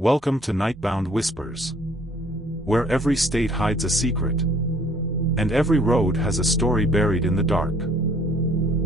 Welcome to Nightbound Whispers, where every state hides a secret, and every road has a story buried in the dark.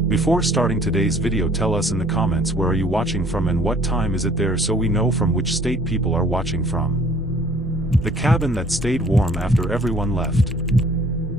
Before starting today's video, tell us in the comments where are you watching from and what time is it there so we know from which state people are watching from. The cabin that stayed warm after everyone left.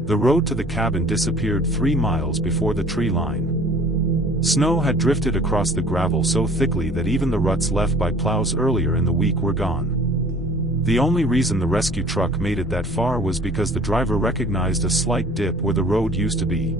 The road to the cabin disappeared 3 miles before the tree line. Snow had drifted across the gravel so thickly that even the ruts left by plows earlier in the week were gone. The only reason the rescue truck made it that far was because the driver recognized a slight dip where the road used to be.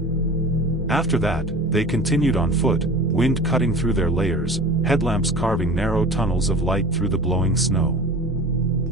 After that, they continued on foot, wind cutting through their layers, headlamps carving narrow tunnels of light through the blowing snow.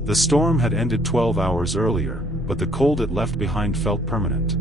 The storm had ended 12 hours earlier, but the cold it left behind felt permanent.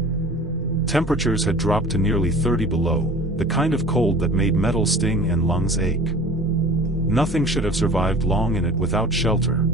Temperatures had dropped to nearly 30 below, the kind of cold that made metal sting and lungs ache. Nothing should have survived long in it without shelter.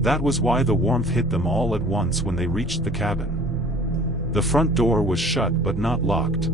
That was why the warmth hit them all at once when they reached the cabin. The front door was shut but not locked.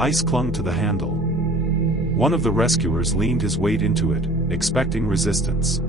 Ice clung to the handle. One of the rescuers leaned his weight into it, expecting resistance.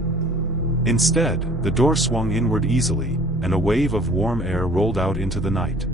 Instead, the door swung inward easily, and a wave of warm air rolled out into the night.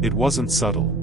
It wasn't subtle.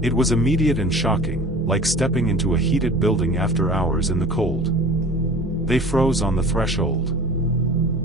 It was immediate and shocking, like stepping into a heated building after hours in the cold. They froze on the threshold.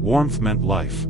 Warmth meant life.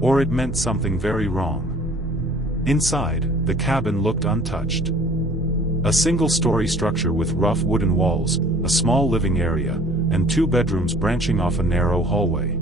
Or it meant something very wrong. Inside, the cabin looked untouched. A single-story structure with rough wooden walls, a small living area, and 2 bedrooms branching off a narrow hallway.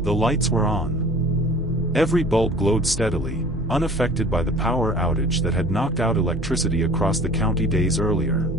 The lights were on. Every bulb glowed steadily, unaffected by the power outage that had knocked out electricity across the county days earlier.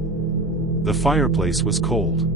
The fireplace was cold.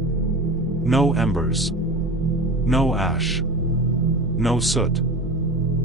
No embers. No ash. No soot.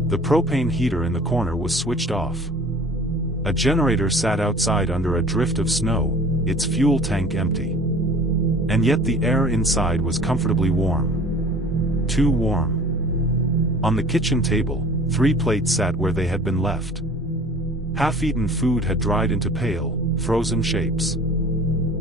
The propane heater in the corner was switched off. A generator sat outside under a drift of snow, its fuel tank empty. And yet the air inside was comfortably warm. Too warm. On the kitchen table, 3 plates sat where they had been left. Half-eaten food had dried into pale, frozen shapes.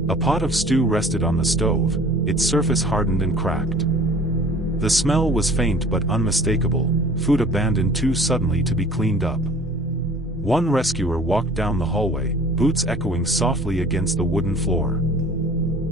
A pot of stew rested on the stove, its surface hardened and cracked. The smell was faint but unmistakable, food abandoned too suddenly to be cleaned up. One rescuer walked down the hallway, boots echoing softly against the wooden floor.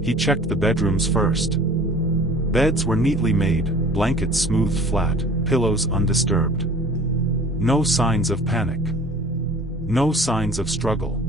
He checked the bedrooms first. Beds were neatly made, blankets smoothed flat, pillows undisturbed. No signs of panic. No signs of struggle.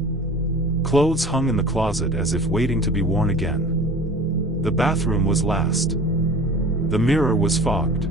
Clothes hung in the closet as if waiting to be worn again. The bathroom was last. The mirror was fogged.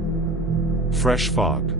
Fresh fog.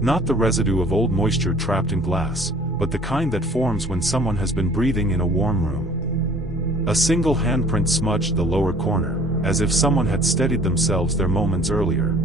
Not the residue of old moisture trapped in glass, but the kind that forms when someone has been breathing in a warm room. A single handprint smudged the lower corner, as if someone had steadied themselves there moments earlier.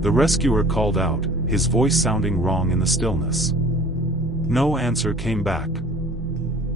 The rescuer called out, his voice sounding wrong in the stillness. No answer came back.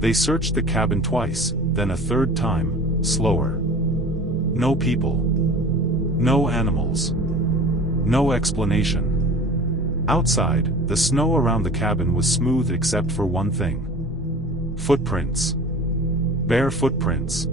They searched the cabin twice, then a third time, slower. No people. No animals. No explanation. Outside, the snow around the cabin was smooth except for one thing. Footprints. Bare footprints.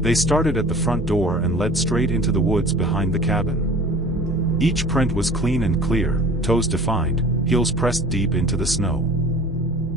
They started at the front door and led straight into the woods behind the cabin. Each print was clean and clear, toes defined, heels pressed deep into the snow.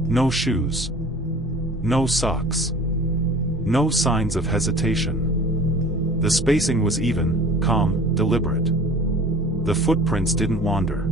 No shoes. No socks. No signs of hesitation. The spacing was even, calm, deliberate. The footprints didn't wander.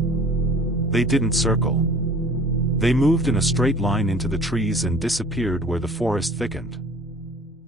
They didn't circle. They moved in a straight line into the trees and disappeared where the forest thickened.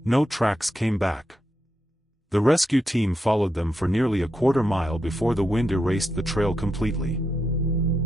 No tracks came back. The rescue team followed them for nearly a quarter mile before the wind erased the trail completely.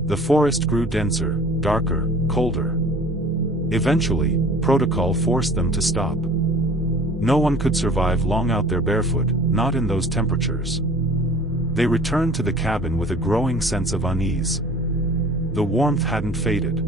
The forest grew denser, darker, colder. Eventually, protocol forced them to stop. No one could survive long out there barefoot, not in those temperatures. They returned to the cabin with a growing sense of unease. The warmth hadn't faded.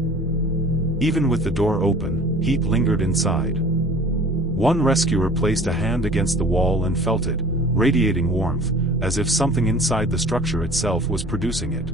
Even with the door open, heat lingered inside. One rescuer placed a hand against the wall and felt it, radiating warmth, as if something inside the structure itself was producing it.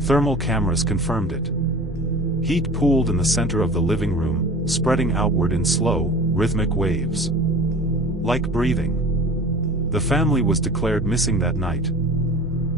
Thermal cameras confirmed it. Heat pooled in the center of the living room, spreading outward in slow, rhythmic waves. Like breathing. The family was declared missing that night.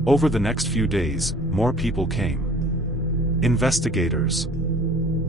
Over the next few days, more people came. Investigators,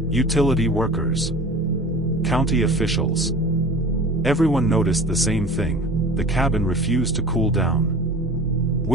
utility workers, county officials. Everyone noticed the same thing: the cabin refused to cool down.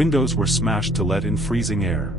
Windows were smashed to let in freezing air.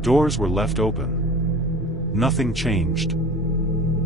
Doors were left open. Nothing changed.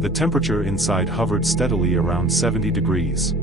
The temperature inside hovered steadily around 70 degrees.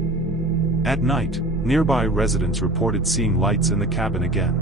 At night, nearby residents reported seeing lights in the cabin again.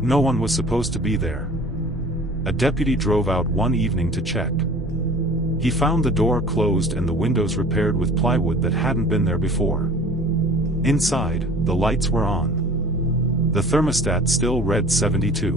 No one was supposed to be there. A deputy drove out one evening to check. He found the door closed and the windows repaired with plywood that hadn't been there before. Inside, the lights were on. The thermostat still read 72.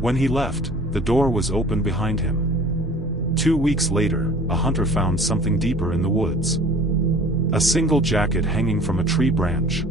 When he left, the door was open behind him. 2 weeks later, a hunter found something deeper in the woods. A single jacket hanging from a tree branch.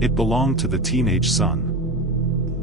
It belonged to the teenage son.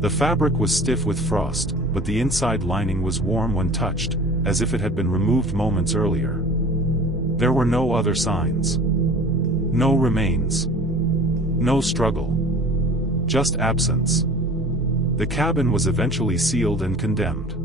The fabric was stiff with frost, but the inside lining was warm when touched, as if it had been removed moments earlier. There were no other signs. No remains. No struggle. Just absence. The cabin was eventually sealed and condemned.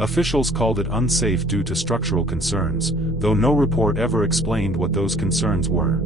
Officials called it unsafe due to structural concerns, though no report ever explained what those concerns were.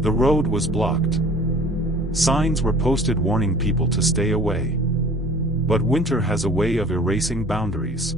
The road was blocked. Signs were posted warning people to stay away. But winter has a way of erasing boundaries.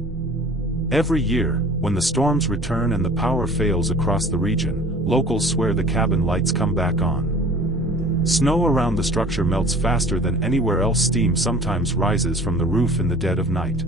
Every year, when the storms return and the power fails across the region, locals swear the cabin lights come back on. Snow around the structure melts faster than anywhere else. Steam sometimes rises from the roof in the dead of night.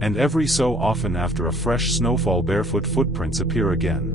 And every so often after a fresh snowfall, barefoot footprints appear again.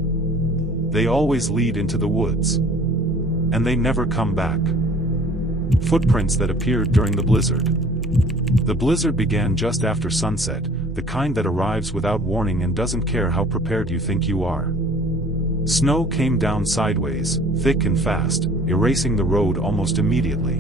They always lead into the woods. And they never come back. Footprints that appeared during the blizzard. The blizzard began just after sunset, the kind that arrives without warning and doesn't care how prepared you think you are. Snow came down sideways, thick and fast, erasing the road almost immediately.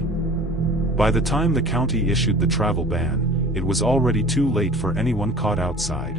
By the time the county issued the travel ban, it was already too late for anyone caught outside.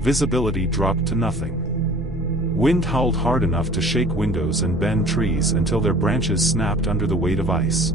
Visibility dropped to nothing. Wind howled hard enough to shake windows and bend trees until their branches snapped under the weight of ice.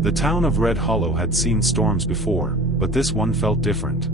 The town of Red Hollow had seen storms before, but this one felt different.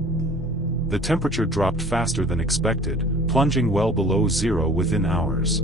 The temperature dropped faster than expected, plunging well below zero within hours.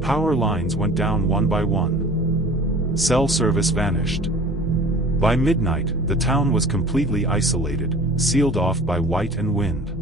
Power lines went down one by one. Cell service vanished. By midnight, the town was completely isolated, sealed off by white and wind.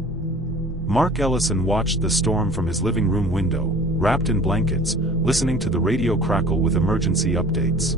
Mark Ellison watched the storm from his living room window, wrapped in blankets, listening to the radio crackle with emergency updates.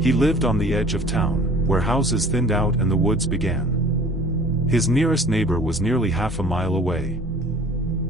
He lived on the edge of town, where houses thinned out and the woods began. His nearest neighbor was nearly half a mile away.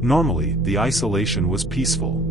Normally, the isolation was peaceful.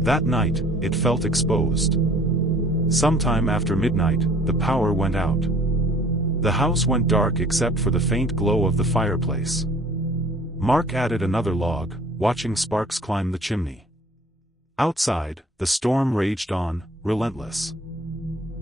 That night, it felt exposed. Sometime after midnight, the power went out. The house went dark except for the faint glow of the fireplace. Mark added another log, watching sparks climb the chimney. Outside, the storm raged on, relentless.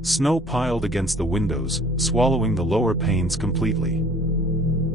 Snow piled against the windows, swallowing the lower panes completely.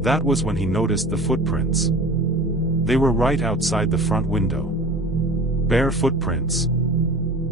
That was when he noticed the footprints. They were right outside the front window. Bare footprints.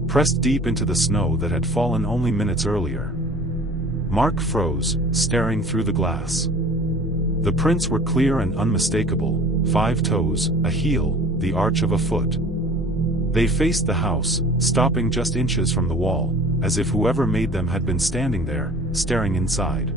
Pressed deep into the snow that had fallen only minutes earlier. Mark froze, staring through the glass. The prints were clear and unmistakable: 5 toes, a heel, the arch of a foot. They faced the house, stopping just inches from the wall, as if whoever made them had been standing there, staring inside.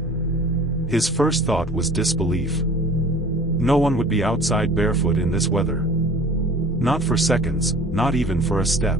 His first thought was disbelief. No one would be outside barefoot in this weather. Not for seconds, not even for a step.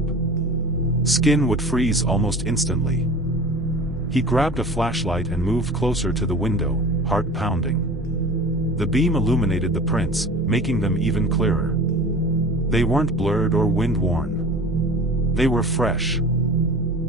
Skin would freeze almost instantly. He grabbed a flashlight and moved closer to the window, heart pounding. The beam illuminated the prints, making them even clearer. They weren't blurred or wind-worn. They were fresh.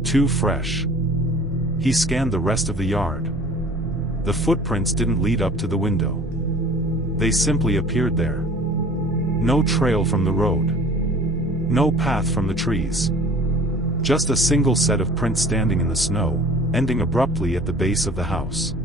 Too fresh. He scanned the rest of the yard. The footprints didn't lead up to the window. They simply appeared there. No trail from the road. No path from the trees. Just a single set of prints standing in the snow, ending abruptly at the base of the house.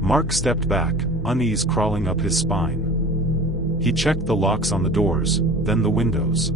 Mark stepped back, unease crawling up his spine. He checked the locks on the doors, then the windows.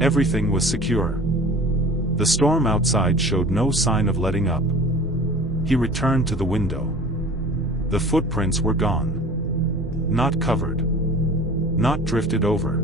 Everything was secure. The storm outside showed no sign of letting up. He returned to the window. The footprints were gone. Not covered. Not drifted over.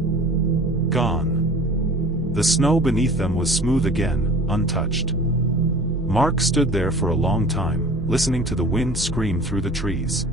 Gone. The snow beneath them was smooth again, untouched. Mark stood there for a long time, listening to the wind scream through the trees.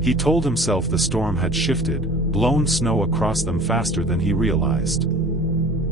He told himself the storm had shifted, blown snow across them faster than he realized.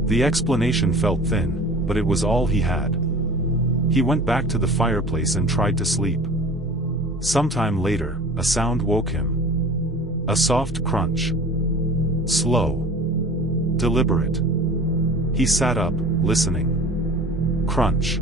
The explanation felt thin, but it was all he had. He went back to the fireplace and tried to sleep. Sometime later, a sound woke him. A soft crunch. Slow. Deliberate. He sat up, listening. Crunch.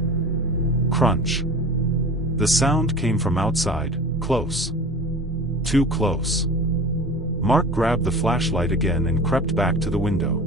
Crunch. The sound came from outside, close. Too close. Mark grabbed the flashlight again and crept back to the window.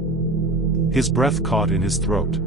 His breath caught in his throat.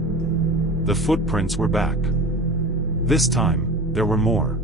The footprints were back. This time, there were more.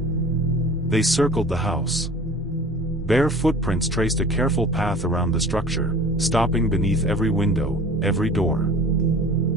They circled the house. Bare footprints traced a careful path around the structure, stopping beneath every window, every door.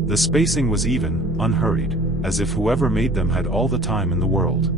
The spacing was even, unhurried, as if whoever made them had all the time in the world.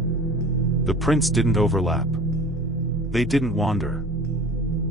The prints didn't overlap. They didn't wander.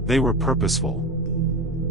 They were purposeful.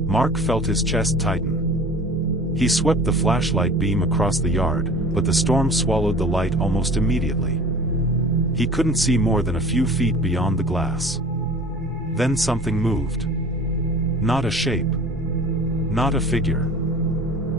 Mark felt his chest tighten. He swept the flashlight beam across the yard, but the storm swallowed the light almost immediately. He couldn't see more than a few feet beyond the glass. Then something moved. Not a shape. Not a figure.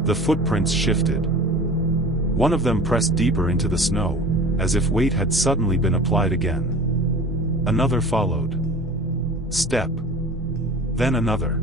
The footprints shifted. One of them pressed deeper into the snow, as if weight had suddenly been applied again. Another followed. Step. Then another.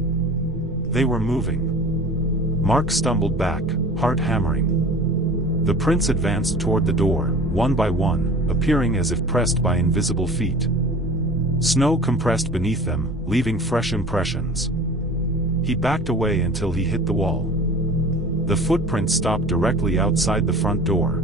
They were moving. Mark stumbled back, heart hammering. The prints advanced toward the door, one by one, appearing as if pressed by invisible feet. Snow compressed beneath them, leaving fresh impressions. He backed away until he hit the wall. The footprints stopped directly outside the front door.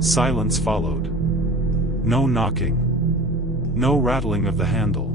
Silence followed. No knocking. No rattling of the handle.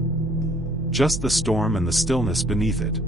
Just the storm and the stillness beneath it.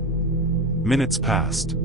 Minutes passed.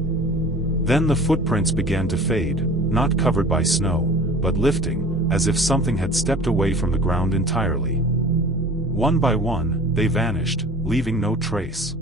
Then the footprints began to fade, not covered by snow, but lifting, as if something had stepped away from the ground entirely. One by one, they vanished, leaving no trace.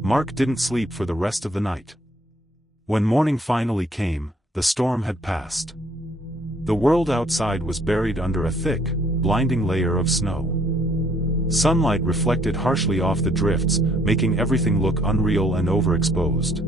Mark didn't sleep for the rest of the night. When morning finally came, the storm had passed. The world outside was buried under a thick, blinding layer of snow. Sunlight reflected harshly off the drifts, making everything look unreal and overexposed.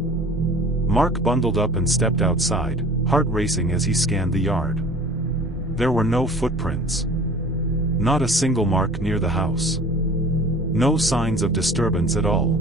Mark bundled up and stepped outside, heart racing as he scanned the yard. There were no footprints. Not a single mark near the house. No signs of disturbance at all.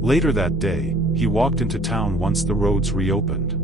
Later that day, he walked into town once the roads reopened.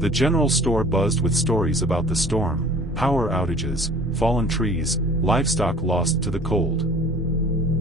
The general store buzzed with stories about the storm, power outages, fallen trees, livestock lost to the cold.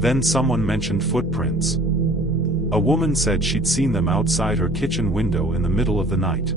Then someone mentioned footprints. A woman said she'd seen them outside her kitchen window in the middle of the night.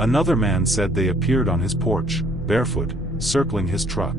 Another man said they appeared on his porch, barefoot, circling his truck.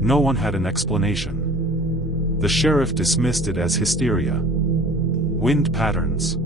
No one had an explanation. The sheriff dismissed it as hysteria. Wind patterns.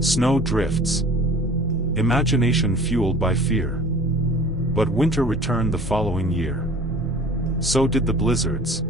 Snow drifts. Imagination fueled by fear. But winter returned the following year. So did the blizzards.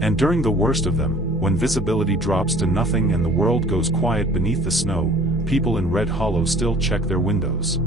And during the worst of them, when visibility drops to nothing and the world goes quiet beneath the snow, people in Red Hollow still check their windows.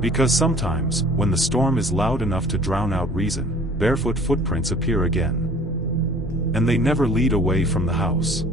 Because sometimes, when the storm is loud enough to drown out reason, barefoot footprints appear again. And they never lead away from the house.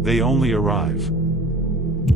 They only arrive.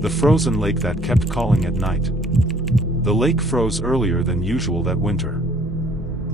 The frozen lake that kept calling at night. The lake froze earlier than usual that winter.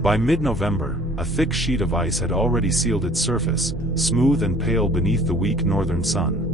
By mid-November, a thick sheet of ice had already sealed its surface, smooth and pale beneath the weak northern sun.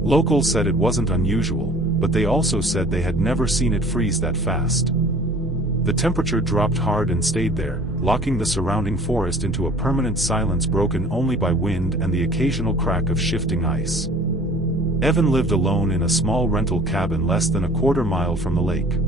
Locals said it wasn't unusual, but they also said they had never seen it freeze that fast. The temperature dropped hard and stayed there, locking the surrounding forest into a permanent silence broken only by wind and the occasional crack of shifting ice. Evan lived alone in a small rental cabin less than a quarter-mile from the lake.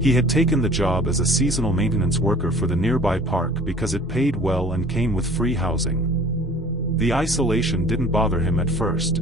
He had taken the job as a seasonal maintenance worker for the nearby park because it paid well and came with free housing. The isolation didn't bother him at first.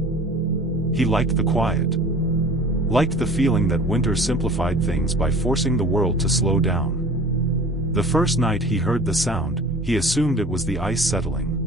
He liked the quiet. Liked the feeling that winter simplified things by forcing the world to slow down. The first night he heard the sound, he assumed it was the ice settling.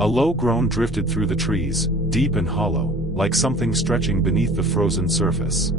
A low groan drifted through the trees, deep and hollow, like something stretching beneath the frozen surface.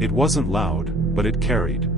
It wasn't loud, but it carried.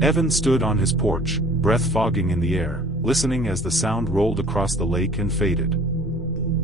Evan stood on his porch, breath fogging in the air, listening as the sound rolled across the lake and faded.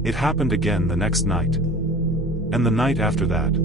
It happened again the next night. And the night after that.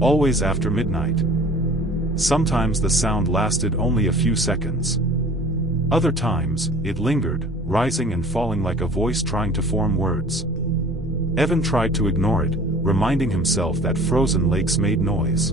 Always after midnight. Sometimes the sound lasted only a few seconds. Other times, it lingered, rising and falling like a voice trying to form words. Evan tried to ignore it, reminding himself that frozen lakes made noise.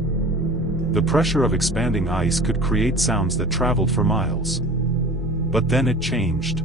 The pressure of expanding ice could create sounds that traveled for miles. But then it changed.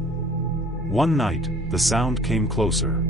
One night, the sound came closer.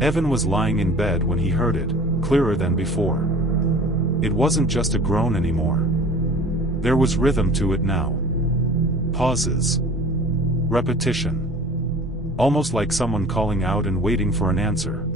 Evan was lying in bed when he heard it, clearer than before. It wasn't just a groan anymore. There was rhythm to it now. Pauses. Repetition. Almost like someone calling out and waiting for an answer.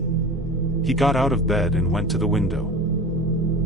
He got out of bed and went to the window.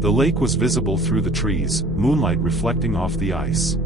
The lake was visible through the trees, moonlight reflecting off the ice.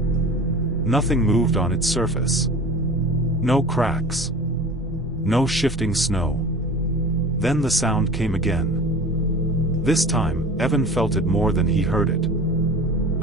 Nothing moved on its surface. No cracks. No shifting snow. Then the sound came again. This time, Evan felt it more than he heard it.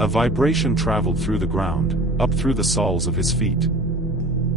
A vibration traveled through the ground, up through the soles of his feet.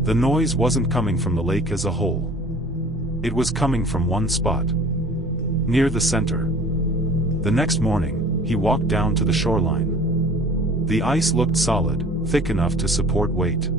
The noise wasn't coming from the lake as a whole. It was coming from one spot. Near the center. The next morning, he walked down to the shoreline. The ice looked solid, thick enough to support weight.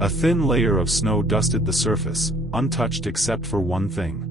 A thin layer of snow dusted the surface, untouched except for one thing.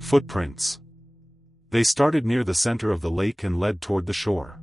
Footprints. They started near the center of the lake and led toward the shore.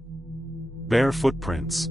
Bare footprints.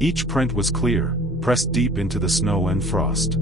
Each print was clear, pressed deep into the snow and frost.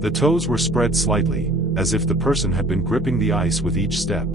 The toes were spread slightly, as if the person had been gripping the ice with each step.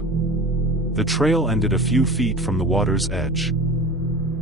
The trail ended a few feet from the water's edge.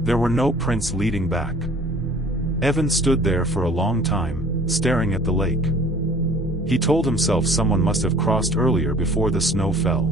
There were no prints leading back. Evan stood there for a long time, staring at the lake. He told himself someone must have crossed earlier before the snow fell.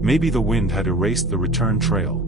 Maybe the wind had erased the return trail.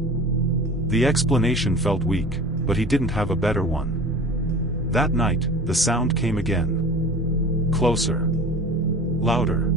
The explanation felt weak, but he didn't have a better one. That night, the sound came again. Closer. Louder.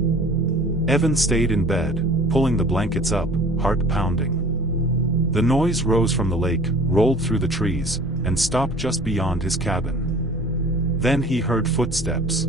Evan stayed in bed, pulling the blankets up, heart pounding. The noise rose from the lake, rolled through the trees, and stopped just beyond his cabin. Then he heard footsteps.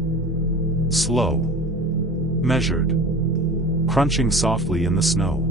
Slow. Measured. Crunching softly in the snow.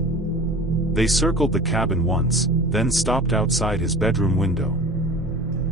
They circled the cabin once, then stopped outside his bedroom window.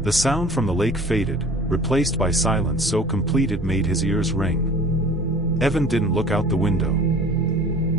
The sound from the lake faded, replaced by silence so complete it made his ears ring. Evan didn't look out the window.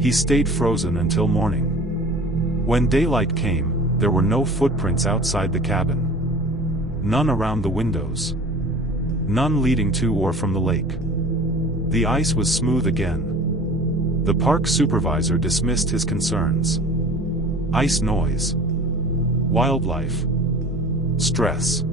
He stayed frozen until morning. When daylight came, there were no footprints outside the cabin. None around the windows. None leading to or from the lake. The ice was smooth again. The park supervisor dismissed his concerns. Ice noise. Wildlife. Stress.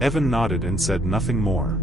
Evan nodded and said nothing more.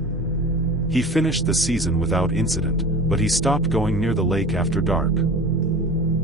He finished the season without incident, but he stopped going near the lake after dark.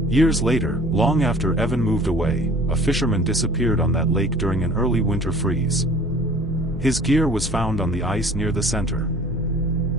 Years later, long after Evan moved away, a fisherman disappeared on that lake during an early winter freeze. His gear was found on the ice near the center.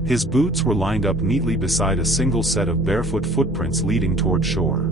His boots were lined up neatly beside a single set of barefoot footprints leading toward shore.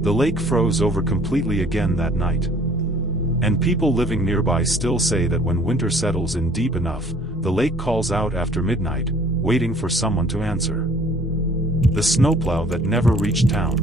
The lake froze over completely again that night. And people living nearby still say that when winter settles in deep enough, the lake calls out after midnight, waiting for someone to answer. The snowplow that never reached town.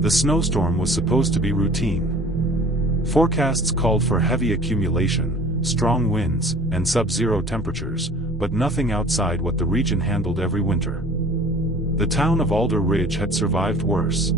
The snowstorm was supposed to be routine. Forecasts called for heavy accumulation, strong winds, and sub-zero temperatures, but nothing outside what the region handled every winter. The town of Alder Ridge had survived worse.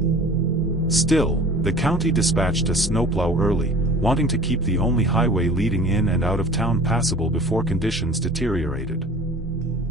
Still, the county dispatched a snowplow early, wanting to keep the only highway leading in and out of town passable before conditions deteriorated.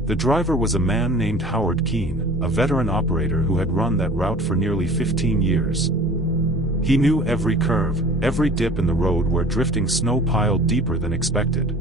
The driver was a man named Howard Keene, a veteran operator who had run that route for nearly 15 years. He knew every curve, every dip in the road where drifting snow piled deeper than expected.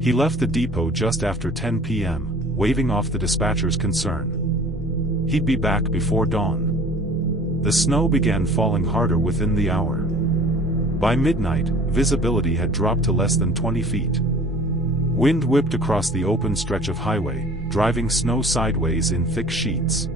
He left the depot just after 10 p.m., waving off the dispatcher's concern. He'd be back before dawn. The snow began falling harder within the hour. By midnight, visibility had dropped to less than 20 feet. Wind whipped across the open stretch of highway, driving snow sideways in thick sheets.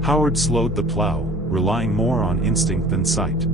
Howard slowed the plow, relying more on instinct than sight.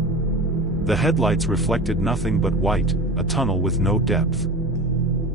The headlights reflected nothing but white, a tunnel with no depth.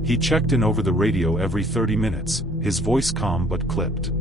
He checked in over the radio every 30 minutes, his voice calm but clipped.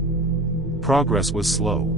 Progress was slow.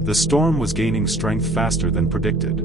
The storm was gaining strength faster than predicted.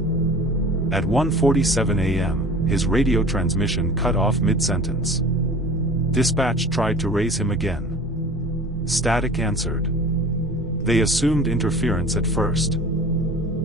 At 1:47 a.m., his radio transmission cut off mid-sentence. Dispatch tried to raise him again. Static answered. They assumed interference at first.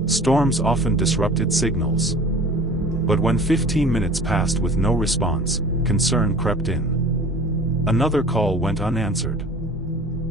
Storms often disrupted signals. But when 15 minutes passed with no response, concern crept in. Another call went unanswered.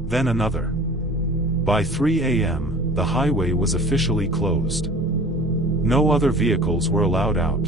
Then another. By 3 a.m., the highway was officially closed. No other vehicles were allowed out.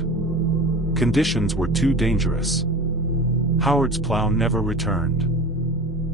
Conditions were too dangerous. Howard's plow never returned.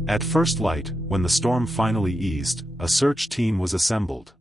At first light, when the storm finally eased, a search team was assembled.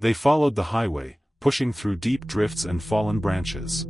They followed the highway, pushing through deep drifts and fallen branches.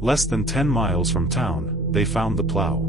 Less than 10 miles from town, they found the plow.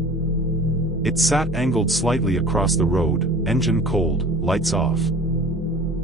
It sat angled slightly across the road, engine cold, lights off.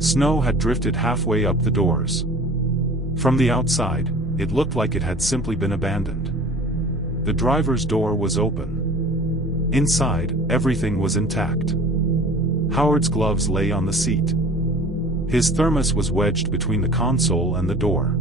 Snow had drifted halfway up the doors. From the outside, it looked like it had simply been abandoned. The driver's door was open. Inside, everything was intact. Howard's gloves lay on the seat. His thermos was wedged between the console and the door.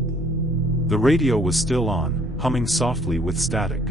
The radio was still on, humming softly with static.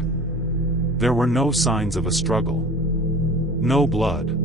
There were no signs of a struggle. No blood.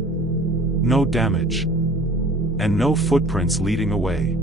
No damage. And no footprints leading away.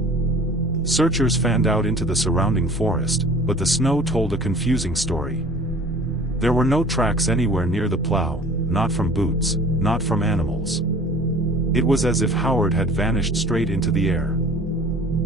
Searchers fanned out into the surrounding forest, but the snow told a confusing story. There were no tracks anywhere near the plow, not from boots, not from animals. It was as if Howard had vanished straight into the air.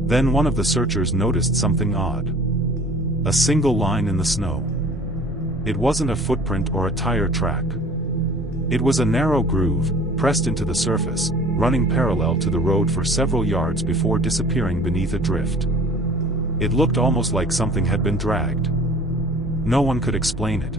Then one of the searchers noticed something odd. A single line in the snow. It wasn't a footprint or a tire track. It was a narrow groove, pressed into the surface, running parallel to the road for several yards before disappearing beneath a drift. It looked almost like something had been dragged. No one could explain it.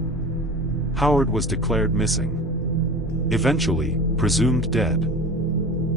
Howard was declared missing. Eventually, presumed dead.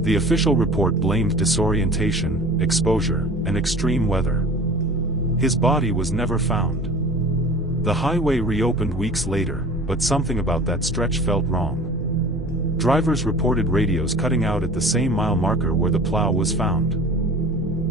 The official report blamed disorientation, exposure, and extreme weather. His body was never found. The highway reopened weeks later, but something about that stretch felt wrong. Drivers reported radios cutting out at the same mile marker where the plow was found.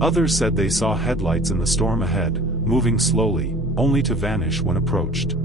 Others said they saw headlights in the storm ahead, moving slowly, only to vanish when approached.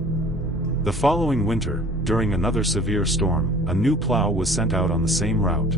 The following winter, during another severe storm, a new plow was sent out on the same route.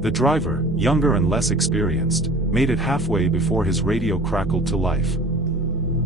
The driver, younger and less experienced, made it halfway before his radio crackled to life.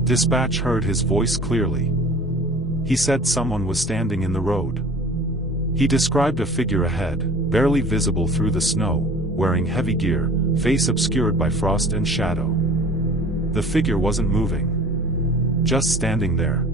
Dispatch heard his voice clearly. He said someone was standing in the road. He described a figure ahead, barely visible through the snow, wearing heavy gear, face obscured by frost and shadow. The figure wasn't moving. Just standing there.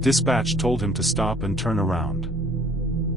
Dispatch told him to stop and turn around.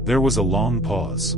There was a long pause.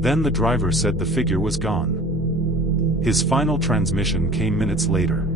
Then the driver said the figure was gone. His final transmission came minutes later.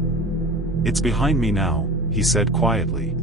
"It's behind me now," he said quietly.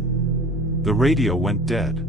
The radio went dead.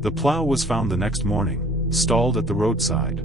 The plow was found the next morning, stalled at the roadside.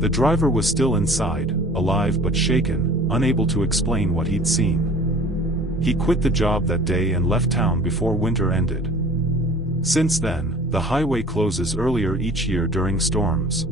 The driver was still inside, alive but shaken, unable to explain what he'd seen. He quit the job that day and left town before winter ended. Since then, the highway closes earlier each year during storms.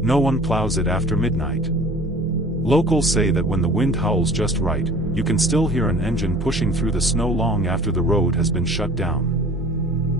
No one plows it after midnight. Locals say that when the wind howls just right, you can still hear an engine pushing through the snow long after the road has been shut down.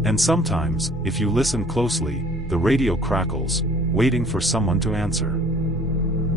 And sometimes, if you listen closely, the radio crackles, waiting for someone to answer.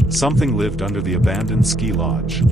Something lived under the abandoned ski lodge.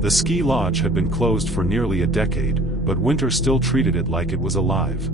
The ski lodge had been closed for nearly a decade, but winter still treated it like it was alive.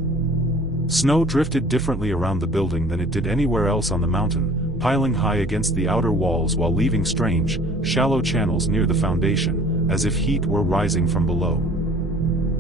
Snow drifted differently around the building than it did anywhere else on the mountain, piling high against the outer walls while leaving strange, shallow channels near the foundation, as if heat were rising from below.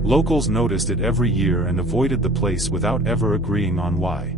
Locals noticed it every year and avoided the place without ever agreeing on why.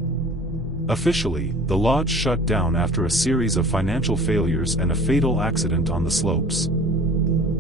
Officially, the lodge shut down after a series of financial failures and a fatal accident on the slopes.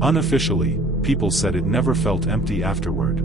Unofficially, people said it never felt empty afterward.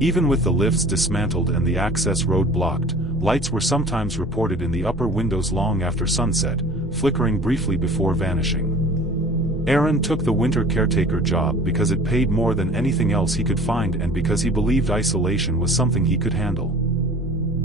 Even with the lifts dismantled and the access road blocked, lights were sometimes reported in the upper windows long after sunset, flickering briefly before vanishing. Aaron took the winter caretaker job because it paid more than anything else he could find and because he believed isolation was something he could handle.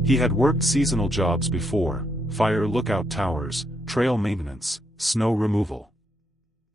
He had worked seasonal jobs before: fire lookout towers, trail maintenance, snow removal.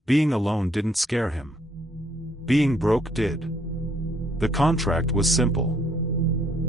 Being alone didn't scare him. Being broke did. The contract was simple.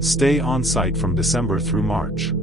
Stay on site from December through March.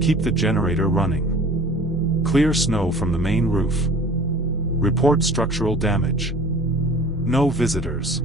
Keep the generator running. Clear snow from the main roof. Report structural damage. No visitors.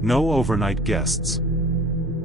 No overnight guests.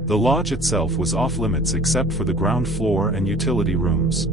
The lodge itself was off-limits except for the ground floor and utility rooms.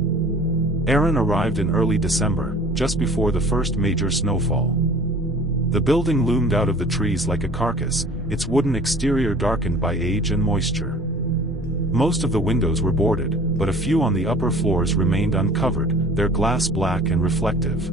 Aaron arrived in early December, just before the first major snowfall. The building loomed out of the trees like a carcass, its wooden exterior darkened by age and moisture. Most of the windows were boarded, but a few on the upper floors remained uncovered, their glass black and reflective.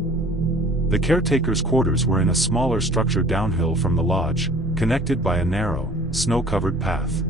The caretaker's quarters were in a smaller structure downhill from the lodge, connected by a narrow, snow-covered path.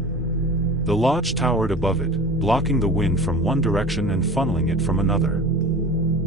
The lodge towered above it, blocking the wind from one direction and funneling it from another.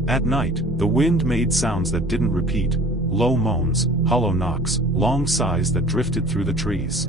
At night, the wind made sounds that didn't repeat: low moans, hollow knocks, long sighs that drifted through the trees.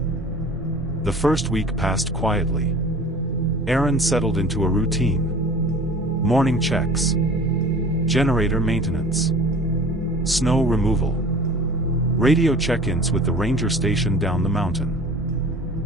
The first week passed quietly. Aaron settled into a routine. Morning checks. Generator maintenance. Snow removal. Radio check-ins with the ranger station down the mountain.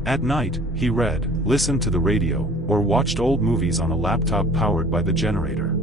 At night, he read, listened to the radio, or watched old movies on a laptop powered by the generator.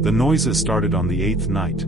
The noises started on the 8th night.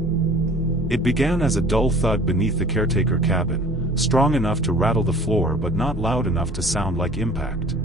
It began as a dull thud beneath the caretaker cabin, strong enough to rattle the floor but not loud enough to sound like impact.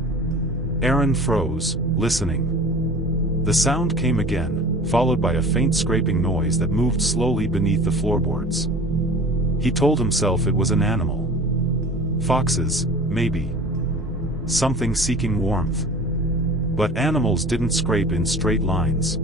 Aaron froze, listening. The sound came again, followed by a faint scraping noise that moved slowly beneath the floorboards. He told himself it was an animal. Foxes, maybe. Something seeking warmth. But animals didn't scrape in straight lines.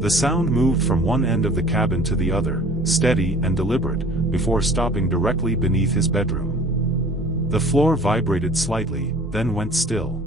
The sound moved from one end of the cabin to the other, steady and deliberate, before stopping directly beneath his bedroom. The floor vibrated slightly, then went still.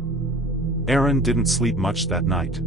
Aaron didn't sleep much that night.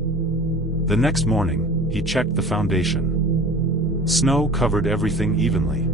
The next morning, he checked the foundation. Snow covered everything evenly.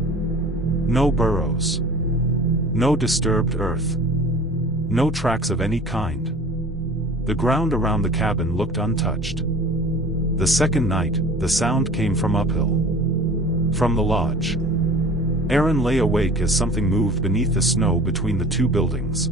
No burrows. No disturbed earth. No tracks of any kind. The ground around the cabin looked untouched. The second night, the sound came from uphill. From the lodge. Aaron lay awake as something moved beneath the snow between the two buildings.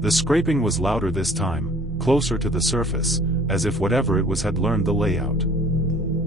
The scraping was louder this time, closer to the surface, as if whatever it was had learned the layout.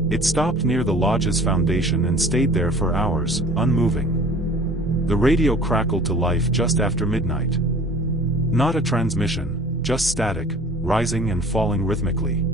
It stopped near the lodge's foundation and stayed there for hours, unmoving. The radio crackled to life just after midnight. Not a transmission, just static, rising and falling rhythmically.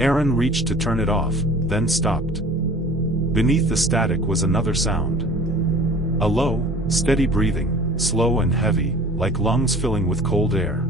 Aaron reached to turn it off, then stopped. Beneath the static was another sound. A low, steady breathing, slow and heavy, like lungs filling with cold air.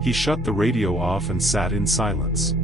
He shut the radio off and sat in silence.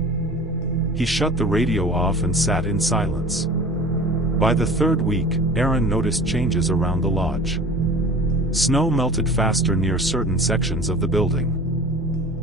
He shut the radio off and sat in silence. By the third week, Aaron noticed changes around the lodge. Snow melted faster near certain sections of the building.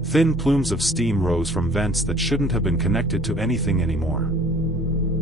Thin plumes of steam rose from vents that shouldn't have been connected to anything anymore.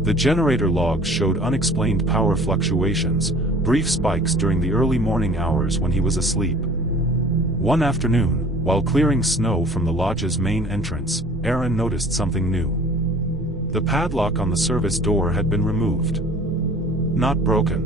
The generator logs showed unexplained power fluctuations, brief spikes during the early morning hours when he was asleep. One afternoon, while clearing snow from the lodge's main entrance, Aaron noticed something new. The padlock on the service door had been removed. Not broken.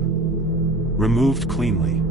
Removed cleanly.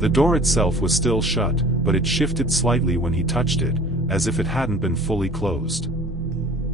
The door itself was still shut, but it shifted slightly when he touched it, as if it hadn't been fully closed.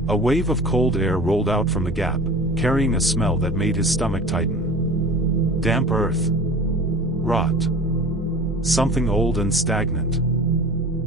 A wave of cold air rolled out from the gap, carrying a smell that made his stomach tighten. Damp earth. Rot. Something old and stagnant.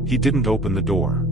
He didn't open the door.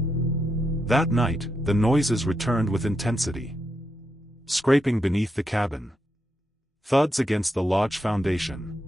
That night, the noises returned with intensity. Scraping beneath the cabin. Thuds against the lodge foundation.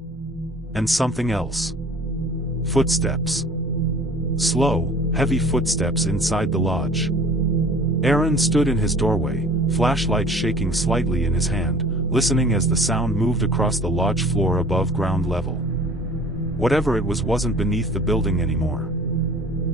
And something else. Footsteps. Slow, heavy footsteps inside the lodge. Aaron stood in his doorway, flashlight shaking slightly in his hand, listening as the sound moved across the lodge floor above ground level. Whatever it was wasn't beneath the building anymore.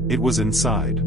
It was inside.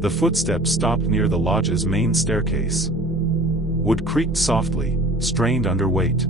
The footsteps stopped near the lodge's main staircase. Wood creaked softly, strained under weight.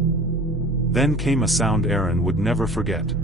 Then came a sound Aaron would never forget.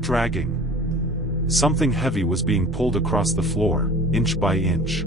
Dragging. Something heavy was being pulled across the floor, inch by inch.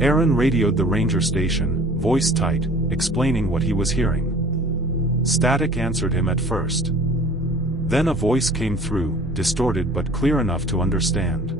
Aaron radioed the ranger station, voice tight, explaining what he was hearing. Static answered him at first. Then a voice came through, distorted but clear enough to understand.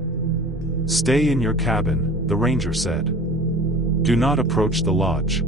"Stay in your cabin," the ranger said. "Do not approach the lodge."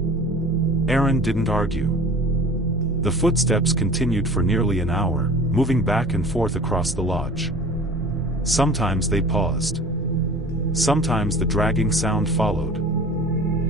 Aaron didn't argue. The footsteps continued for nearly an hour, moving back and forth across the lodge. Sometimes they paused. Sometimes the dragging sound followed.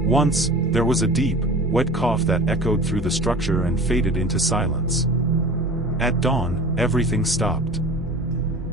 Once, there was a deep, wet cough that echoed through the structure and faded into silence. At dawn, everything stopped.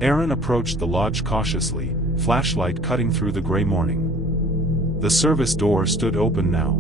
Aaron approached the lodge cautiously, flashlight cutting through the gray morning. The service door stood open now.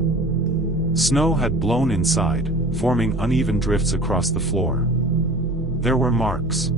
Snow had blown inside, forming uneven drifts across the floor. There were marks.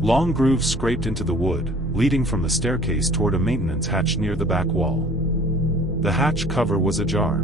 Long grooves scraped into the wood, leading from the staircase toward a maintenance hatch near the back wall. The hatch cover was ajar.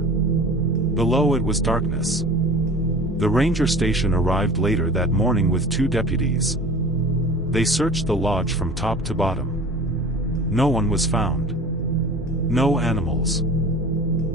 Below it was darkness. The ranger station arrived later that morning with 2 deputies. They searched the lodge from top to bottom. No one was found. No animals.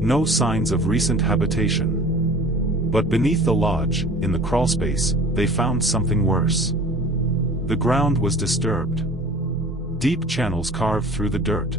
No signs of recent habitation. But beneath the lodge, in the crawlspace, they found something worse. The ground was disturbed. Deep channels carved through the dirt.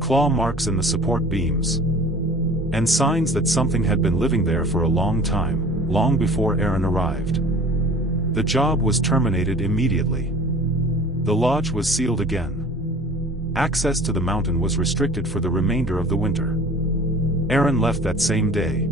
Claw marks in the support beams. And signs that something had been living there for a long time, long before Aaron arrived. The job was terminated immediately. The lodge was sealed again. Access to the mountain was restricted for the remainder of the winter. Aaron left that same day.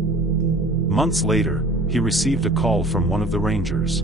Months later, he received a call from one of the rangers.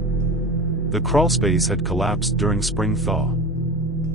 The crawlspace had collapsed during spring thaw.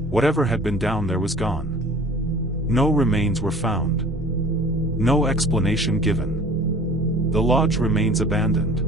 Whatever had been down there was gone. No remains were found. No explanation given. The lodge remains abandoned.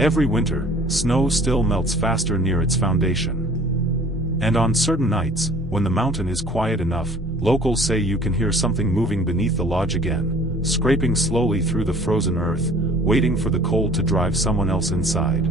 Every winter, snow still melts faster near its foundation. And on certain nights, when the mountain is quiet enough, locals say you can hear something moving beneath the lodge again, scraping slowly through the frozen earth, waiting for the cold to drive someone else inside.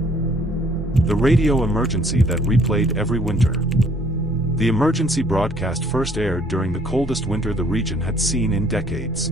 The radio emergency that replayed every winter. The emergency broadcast first aired during the coldest winter the region had seen in decades.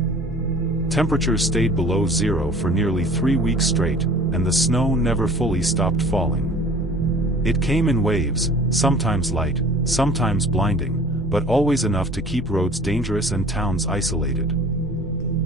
Temperatures stayed below zero for nearly 3 weeks straight, and the snow never fully stopped falling. It came in waves, sometimes light, sometimes blinding, but always enough to keep roads dangerous and towns isolated.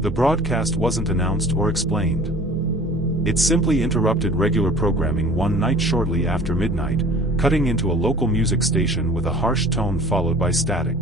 The broadcast wasn't announced or explained. It simply interrupted regular programming one night shortly after midnight, cutting into a local music station with a harsh tone followed by static.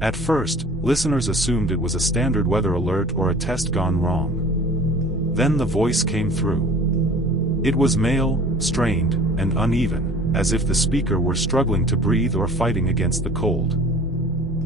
At first, listeners assumed it was a standard weather alert or a test gone wrong. Then the voice came through. It was male, strained, and uneven, as if the speaker were struggling to breathe or fighting against the cold.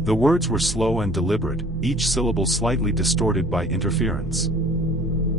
The words were slow and deliberate, each syllable slightly distorted by interference.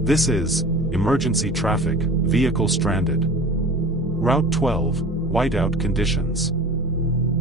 "This is emergency traffic, vehicle stranded. Route 12, whiteout conditions."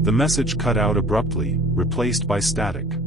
The message cut out abruptly, replaced by static.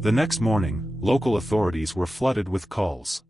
The next morning, local authorities were flooded with calls.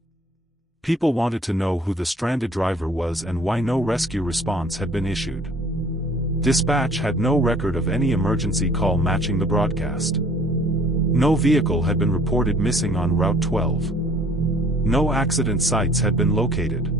People wanted to know who the stranded driver was and why no rescue response had been issued. Dispatch had no record of any emergency call matching the broadcast. No vehicle had been reported missing on Route 12. No accident sites had been located.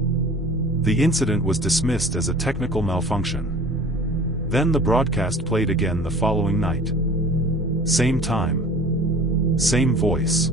The incident was dismissed as a technical malfunction. Then the broadcast played again the following night. Same time. Same voice.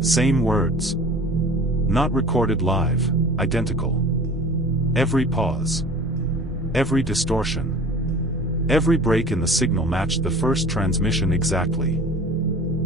Same words. Not recorded live, identical. Every pause. Every distortion. Every break in the signal matched the first transmission exactly.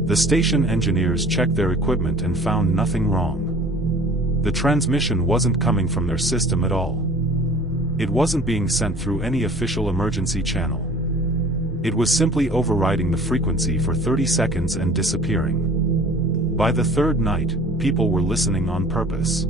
The station engineers checked their equipment and found nothing wrong. The transmission wasn't coming from their system at all. It wasn't being sent through any official emergency channel. It was simply overriding the frequency for 30 seconds and disappearing. By the third night, people were listening on purpose.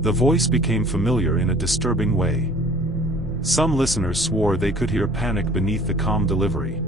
The voice became familiar in a disturbing way. Some listeners swore they could hear panic beneath the calm delivery.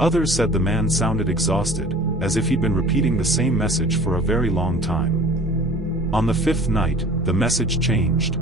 Others said the man sounded exhausted, as if he'd been repeating the same message for a very long time. On the fifth night, the message changed.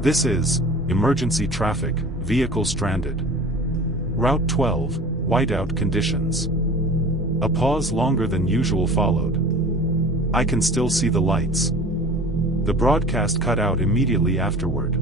This is emergency traffic, vehicle stranded. Route 12, whiteout conditions. A pause longer than usual followed. I can still see the lights. The broadcast cut out immediately afterward.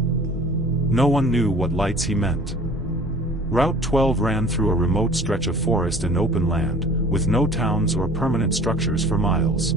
No one knew what lights he meant. Route 12 ran through a remote stretch of forest and open land, with no towns or permanent structures for miles.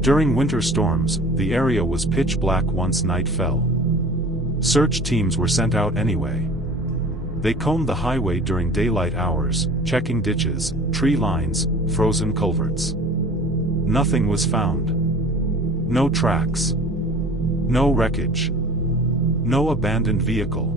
During winter storms, the area was pitch black once night fell. Search teams were sent out anyway. They combed the highway during daylight hours, checking ditches, tree lines, frozen culverts. Nothing was found. No tracks. No wreckage. No abandoned vehicle.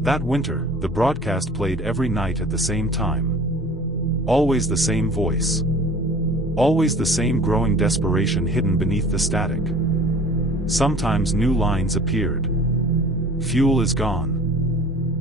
That winter, the broadcast played every night at the same time. Always the same voice. Always the same growing desperation hidden beneath the static. Sometimes new lines appeared. Fuel is gone.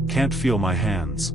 Can't feel my hands.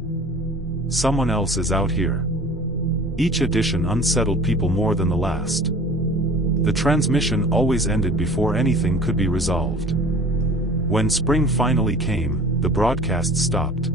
Someone else is out here. Each edition unsettled people more than the last. The transmission always ended before anything could be resolved. When spring finally came, the broadcast stopped.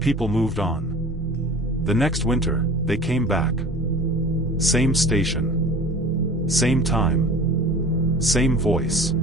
People moved on. The next winter, they came back. Same station. Same time. Same voice.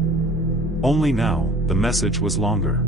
Only now, the message was longer.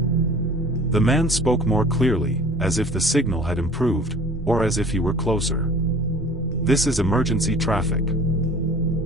The man spoke more clearly, as if the signal had improved, or as if he were closer. This is emergency traffic.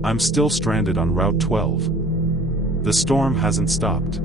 I'm still stranded on Route 12. The storm hasn't stopped.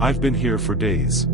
I've been here for days.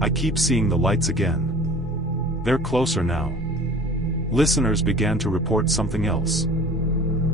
I keep seeing the lights again. They're closer now. Listeners began to report something else.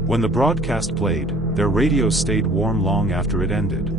When the broadcast played, their radios stayed warm long after it ended.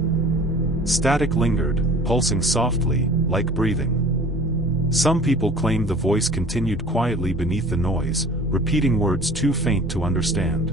Static lingered, pulsing softly, like breathing. Some people claimed the voice continued quietly beneath the noise, repeating words too faint to understand.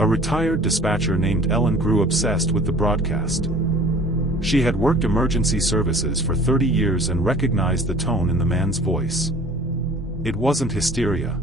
A retired dispatcher named Ellen grew obsessed with the broadcast. She had worked emergency services for 30 years and recognized the tone in the man's voice. It wasn't hysteria.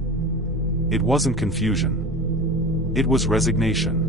It wasn't confusion. It was resignation.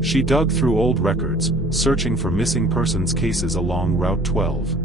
She dug through old records, searching for missing persons cases along Route 12.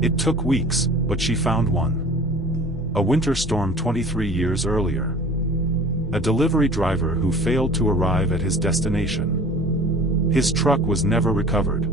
It took weeks, but she found one. A winter storm 23 years earlier. A delivery driver who failed to arrive at his destination. His truck was never recovered.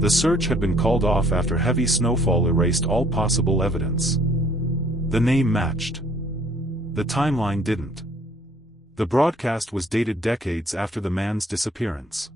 The search had been called off after heavy snowfall erased all possible evidence. The name matched. The timeline didn't. The broadcast was dated decades after the man's disappearance.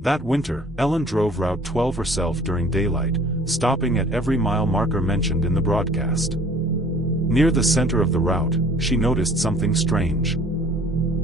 That winter, Ellen drove Route 12 herself during daylight, stopping at every mile marker mentioned in the broadcast. Near the center of the route, she noticed something strange.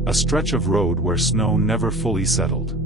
A stretch of road where snow never fully settled.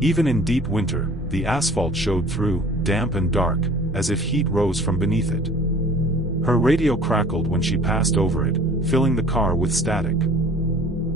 Even in deep winter, the asphalt showed through, damp and dark, as if heat rose from beneath it. Her radio crackled when she passed over it, filling the car with static.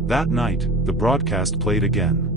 That night, the broadcast played again.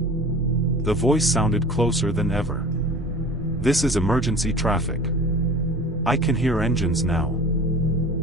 The voice sounded closer than ever. This is emergency traffic. I can hear engines now.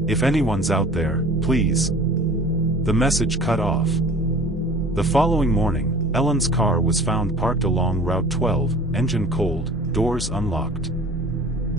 If anyone's out there, please. The message cut off. The following morning, Ellen's car was found parked along Route 12, engine cold, doors unlocked.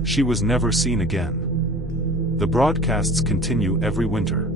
She was never seen again. The broadcasts continue every winter.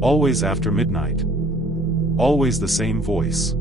Always after midnight. Always the same voice.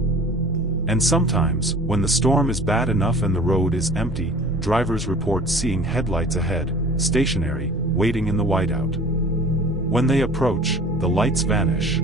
And sometimes, when the storm is bad enough and the road is empty, drivers report seeing headlights ahead, stationary, waiting in the whiteout. When they approach, the lights vanish.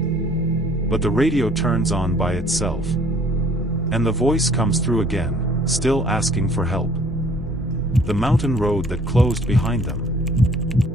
But the radio turns on by itself. And the voice comes through again, still asking for help. The mountain road that closed behind them.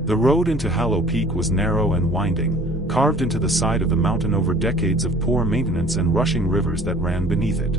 The road into Hollow Peak was narrow and winding, carved into the side of the mountain over decades of poor maintenance and rushing rivers that ran beneath it.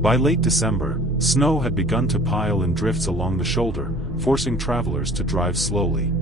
By late December, snow had begun to pile in drifts along the shoulder, forcing travelers to drive slowly.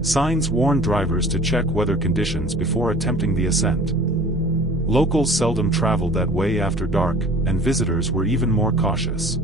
Signs warned drivers to check weather conditions before attempting the ascent. Locals seldom traveled that way after dark, and visitors were even more cautious.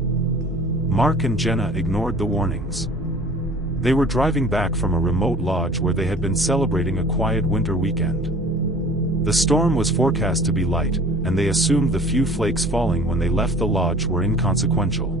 Mark and Jenna ignored the warnings. They were driving back from a remote lodge where they had been celebrating a quiet winter weekend. The storm was forecast to be light, and they assumed the few flakes falling when they left the lodge were inconsequential.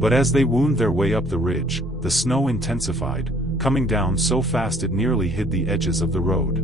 But as they wound their way up the ridge, the snow intensified, coming down so fast it nearly hid the edges of the road.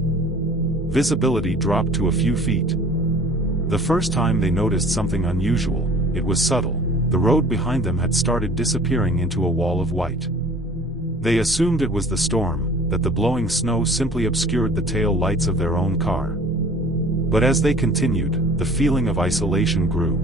Visibility dropped to a few feet. The first time they noticed something unusual, it was subtle. The road behind them had started disappearing into a wall of white. They assumed it was the storm, that the blowing snow simply obscured the tail lights of their own car. But as they continued, the feeling of isolation grew.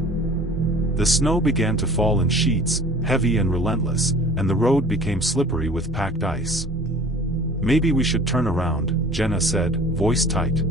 The snow began to fall in sheets, heavy and relentless, and the road became slippery with packed ice. "Maybe we should turn around," Jenna said, voice tight.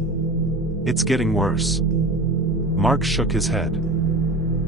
"It's getting worse." Mark shook his head.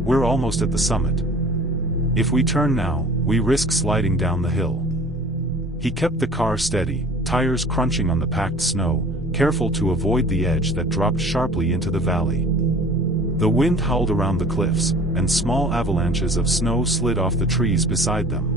"We're almost at the summit. If we turn now, we risk sliding down the hill." He kept the car steady, tires crunching on the packed snow, careful to avoid the edge that dropped sharply into the valley. The wind howled around the cliffs, and small avalanches of snow slid off the trees beside them.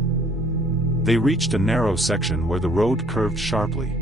They reached a narrow section where the road curved sharply.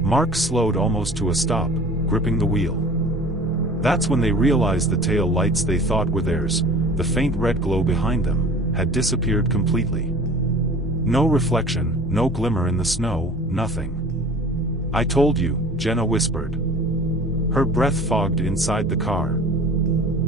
Mark slowed almost to a stop, gripping the wheel. That's when they realized the tail lights they thought were theirs, the faint red glow behind them, had disappeared completely. No reflection, no glimmer in the snow, nothing. "I told you," Jenna whispered. Her breath fogged inside the car.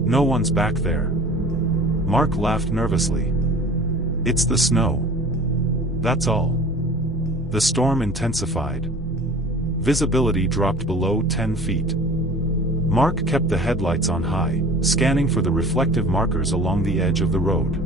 "No one's back there." Mark laughed nervously. "It's the snow. That's all." The storm intensified. Visibility dropped below 10 feet. Mark kept the headlights on high, scanning for the reflective markers along the edge of the road.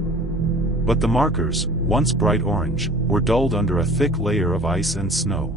But the markers, once bright orange, were dulled under a thick layer of ice and snow.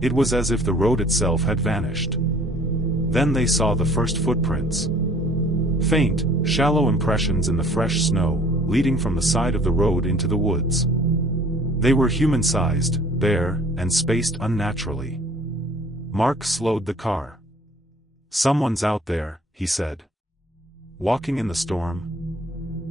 It was as if the road itself had vanished. Then they saw the first footprints. Faint, shallow impressions in the fresh snow, leading from the side of the road into the woods. They were human-sized, bare, and spaced unnaturally. Mark slowed the car. "Someone's out there," he said. "Walking in the storm?"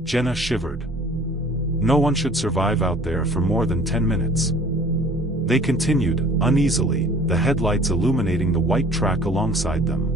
Jenna shivered. "No one should survive out there for more than 10 minutes. They continued, uneasily, the headlights illuminating the white track alongside them.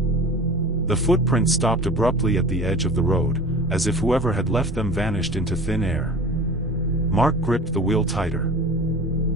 The footprint stopped abruptly at the edge of the road, as if whoever had left them vanished into thin air. Mark gripped the wheel tighter.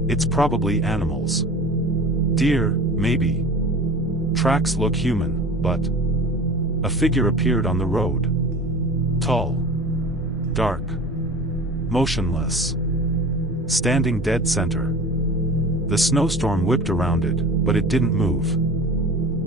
"It's probably animals. Deer, maybe. Tracks look human, but..." A figure appeared on the road. Tall. Dark. Motionless. Standing dead center. The snowstorm whipped around it, but it didn't move.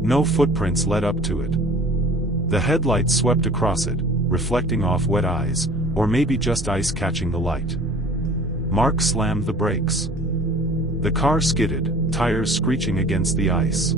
No footprints led up to it. The headlights swept across it, reflecting off wet eyes, or maybe just ice catching the light. Mark slammed the brakes. The car skidded, tires screeching against the ice.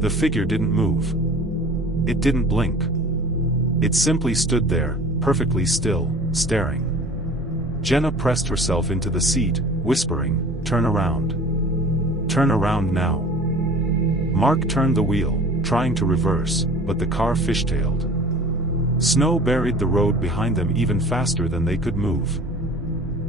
The figure didn't move. It didn't blink. It simply stood there, perfectly still, staring. Jenna pressed herself into the seat, whispering, "Turn around. Turn around now." Mark turned the wheel, trying to reverse, but the car fishtailed. Snow buried the road behind them even faster than they could move.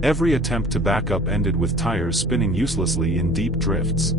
Every attempt to back up ended with tires spinning uselessly in deep drifts.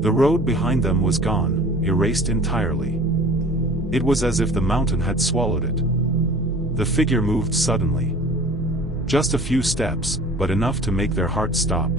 The road behind them was gone, erased entirely. It was as if the mountain had swallowed it. The figure moved suddenly. Just a few steps, but enough to make their hearts stop.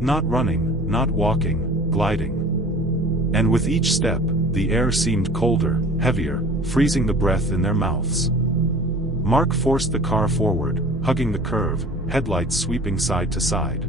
Not running, not walking, gliding. And with each step, the air seemed colder, heavier, freezing the breath in their mouths. Mark forced the car forward, hugging the curve, headlights sweeping side to side.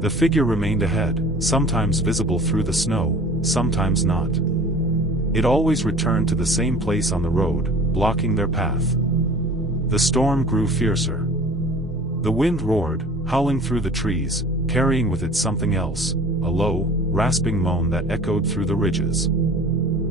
The figure remained ahead, sometimes visible through the snow, sometimes not. It always returned to the same place on the road, blocking their path. The storm grew fiercer. The wind roared, howling through the trees, carrying with it something else, a low, rasping moan that echoed through the ridges.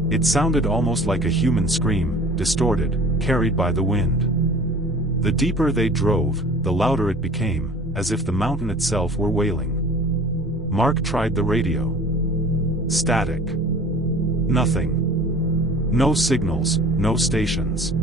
It sounded almost like a human scream, distorted, carried by the wind. The deeper they drove, the louder it became, as if the mountain itself were wailing. Mark tried the radio. Static. Nothing. No signals, no stations.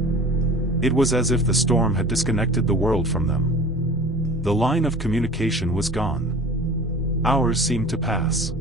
It was as if the storm had disconnected the world from them. The line of communication was gone. Hours seemed to pass.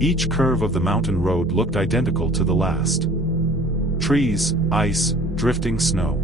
Each curve of the mountain road looked identical to the last. Trees, ice, drifting snow.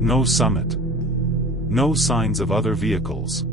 No summit. No signs of other vehicles.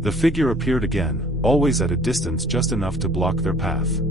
The figure appeared again, always at a distance just enough to block their path.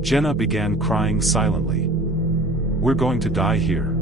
Jenna began crying silently. "We're going to die here.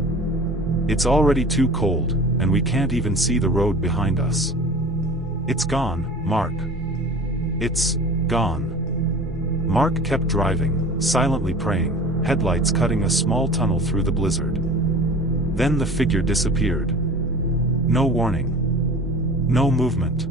It's already too cold, and we can't even see the road behind us. It's gone, Mark. It's gone." Mark kept driving, silently praying, headlights cutting a small tunnel through the blizzard. Then the figure disappeared. No warning. No movement.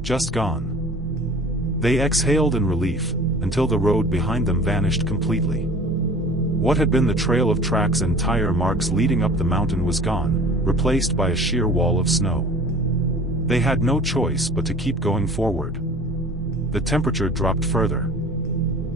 Just gone. They exhaled in relief, until the road behind them vanished completely. What had been the trail of tracks and tire marks leading up the mountain was gone, replaced by a sheer wall of snow. They had no choice but to keep going forward. The temperature dropped further.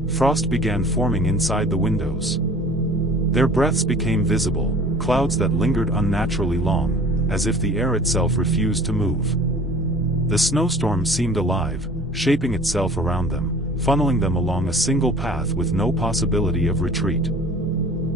Frost began forming inside the windows. Their breaths became visible, clouds that lingered unnaturally long, as if the air itself refused to move. The snowstorm seemed alive, shaping itself around them, funneling them along a single path with no possibility of retreat.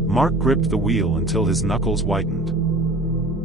Mark gripped the wheel until his knuckles whitened.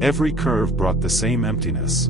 Every curve brought the same emptiness.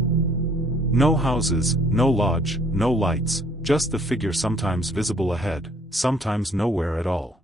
No houses, no lodge, no lights, just the figure sometimes visible ahead, sometimes nowhere at all.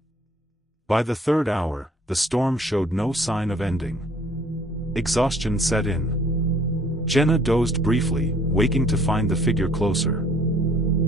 By the third hour, the storm showed no sign of ending. Exhaustion set in. Jenna dozed briefly, waking to find the figure closer.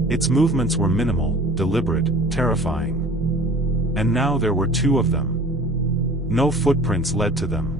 Its movements were minimal, deliberate, terrifying. And now there were two of them. No footprints led to them.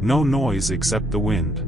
No noise except the wind.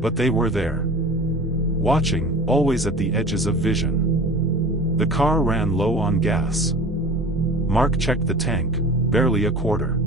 But they were there. Watching, always at the edges of vision. The car ran low on gas. Mark checked the tank, barely a quarter.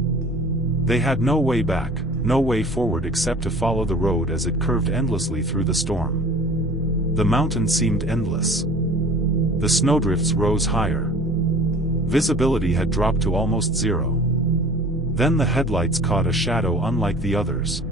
They had no way back, no way forward except to follow the road as it curved endlessly through the storm. The mountain seemed endless. The snowdrifts rose higher. Visibility had dropped to almost zero. Then the headlights caught a shadow unlike the others.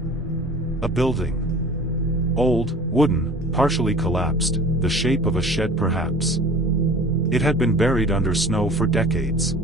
A building. Old, wooden, partially collapsed, the shape of a shed perhaps. It had been buried under snow for decades.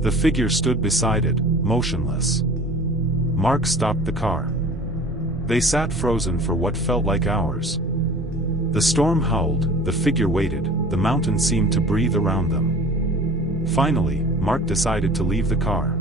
The figure stood beside it, motionless. Mark stopped the car. They sat frozen for what felt like hours. The storm howled, the figure waited, the mountain seemed to breathe around them. Finally, Mark decided to leave the car.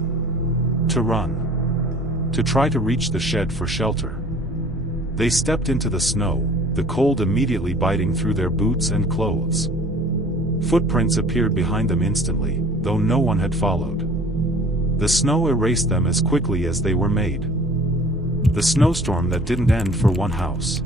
To run. To try to reach the shed for shelter. They stepped into the snow, the cold immediately biting through their boots and clothes. Footprints appeared behind them instantly, though no one had followed. The snow erased them as quickly as they were made. The snowstorm that didn't end for one house.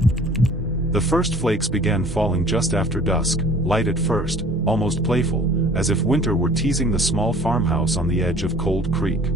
The first flakes began falling just after dusk, light at first, almost playful, as if winter were teasing the small farmhouse on the edge of Cold Creek.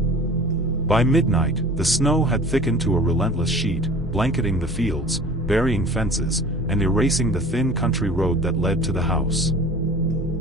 By midnight, the snow had thickened to a relentless sheet, blanketing the fields, burying fences, and erasing the thin country road that led to the house.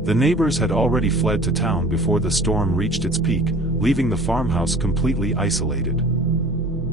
The neighbors had already fled to town before the storm reached its peak, leaving the farmhouse completely isolated.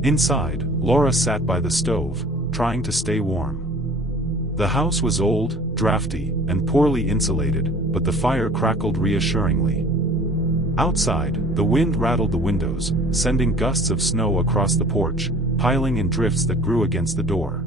Inside, Laura sat by the stove, trying to stay warm. The house was old, drafty, and poorly insulated, but the fire crackled reassuringly. Outside, the wind rattled the windows, sending gusts of snow across the porch, piling in drifts that grew against the door.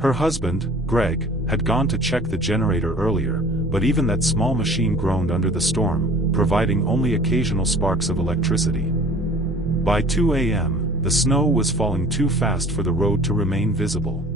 Her husband, Greg, had gone to check the generator earlier, but even that small machine groaned under the storm, providing only occasional sparks of electricity. By 2 a.m., the snow was falling too fast for the road to remain visible.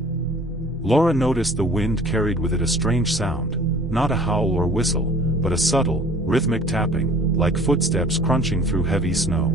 Laura noticed the wind carried with it a strange sound, not a howl or whistle, but a subtle, rhythmic tapping, like footsteps crunching through heavy snow.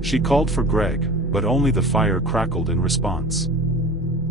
She called for Greg, but only the fire crackled in response.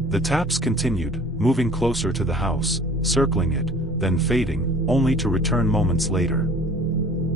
The taps continued, moving closer to the house, circling it, then fading, only to return moments later.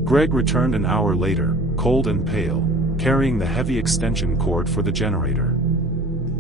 Greg returned an hour later, cold and pale, carrying the heavy extension cord for the generator.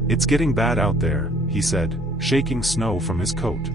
"It's getting bad out there," he said, shaking snow from his coat.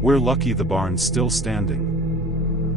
"We're lucky the barn's still standing.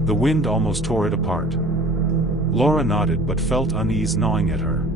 The wind almost tore it apart." Laura nodded but felt unease gnawing at her.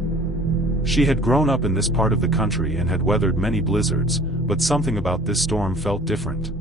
She had grown up in this part of the country and had weathered many blizzards, but something about this storm felt different.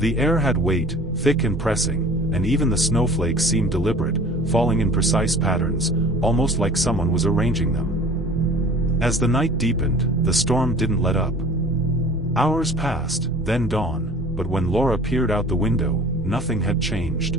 The air had weight, thick and pressing, and even the snowflakes seemed deliberate, falling in precise patterns, almost like someone was arranging them. As the night deepened, the storm didn't let up. Hours passed, then dawn, but when Laura peered out the window, nothing had changed.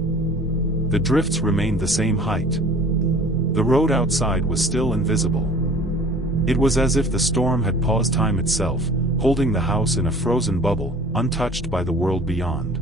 The drifts remained the same height. The road outside was still invisible. It was as if the storm had paused time itself, holding the house in a frozen bubble, untouched by the world beyond.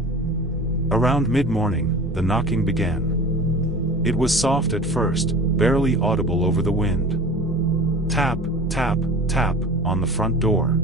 Around mid-morning, the knocking began. It was soft at first, barely audible over the wind. Tap, tap, tap, on the front door.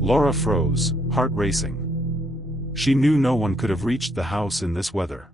Laura froze, heart racing. She knew no one could have reached the house in this weather.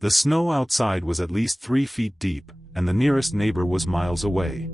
The snow outside was at least 3 feet deep, and the nearest neighbor was miles away.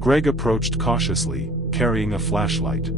Greg approached cautiously, carrying a flashlight.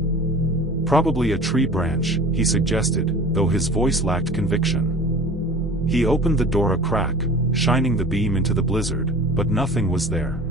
Probably a tree branch, he suggested, though his voice lacked conviction. He opened the door a crack, shining the beam into the blizzard, but nothing was there.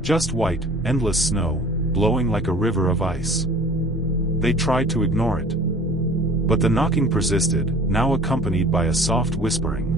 Just white, endless snow, blowing like a river of ice. They tried to ignore it. But the knocking persisted, now accompanied by a soft whispering.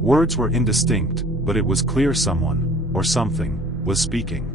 Words were indistinct, but it was clear someone, or something, was speaking.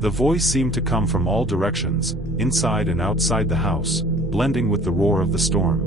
The voice seemed to come from all directions, inside and outside the house, blending with the roar of the storm.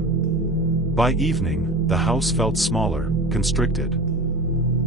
By evening, the house felt smaller, constricted.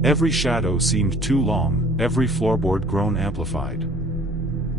Every shadow seemed too long, every floorboard groan amplified.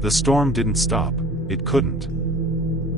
The storm didn't stop, it couldn't.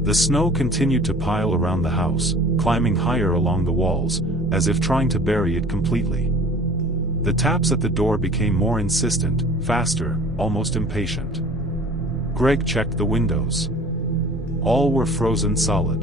The snow continued to pile around the house, climbing higher along the walls, as if trying to bury it completely. The taps at the door became more insistent, faster, almost impatient. Greg checked the windows. All were frozen solid.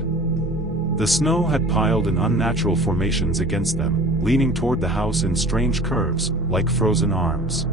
The snow had piled in unnatural formations against them, leaning toward the house in strange curves, like frozen arms.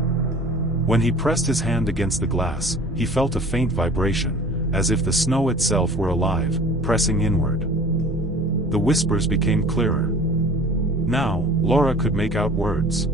When he pressed his hand against the glass, he felt a faint vibration, as if the snow itself were alive, pressing inward. The whispers became clearer. Now, Laura could make out words.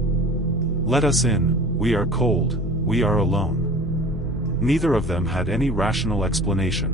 "Let us in, we are cold, we are alone." Neither of them had any rational explanation.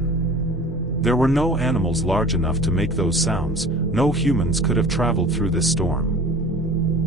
There were no animals large enough to make those sounds, no humans could have traveled through this storm.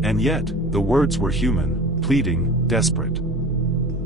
And yet, the words were human, pleading, desperate.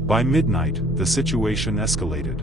By midnight, the situation escalated.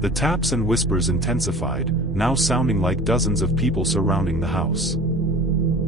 The taps and whispers intensified, now sounding like dozens of people surrounding the house.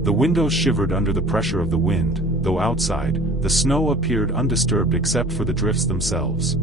The windows shivered under the pressure of the wind, though outside, the snow appeared undisturbed except for the drifts themselves.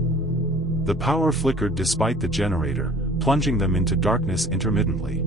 The power flickered despite the generator, plunging them into darkness intermittently.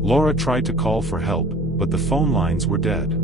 Laura tried to call for help, but the phone lines were dead.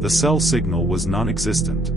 The cell signal was non-existent.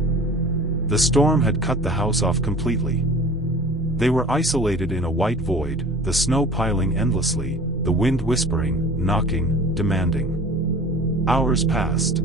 The storm had cut the house off completely. They were isolated in a white void, the snow piling endlessly, the wind whispering, knocking, demanding. Hours passed.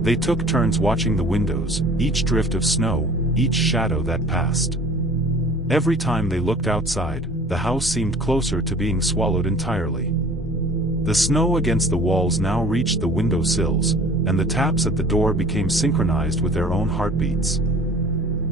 They took turns watching the windows, each drift of snow, each shadow that passed. Every time they looked outside, the house seemed closer to being swallowed entirely. The snow against the walls now reached the window sills, and the taps at the door became synchronized with their own heartbeats.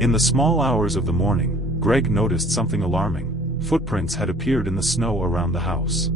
In the small hours of the morning, Greg noticed something alarming. Footprints had appeared in the snow around the house.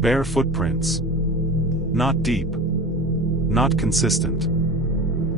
Bare footprints. Not deep. Not consistent.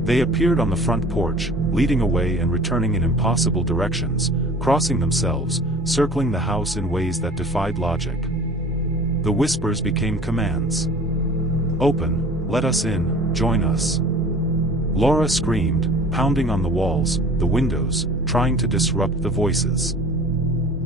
They appeared on the front porch, leading away and returning in impossible directions, crossing themselves, circling the house in ways that defied logic. The whispers became commands. "Open, let us in, join us." Laura screamed, pounding on the walls, the windows, trying to disrupt the voices.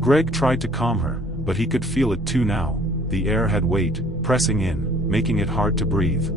Greg tried to calm her, but he could feel it too now. The air had weight, pressing in, making it hard to breathe.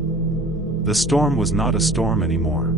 The storm was not a storm anymore.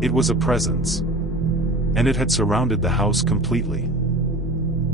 It was a presence. And it had surrounded the house completely.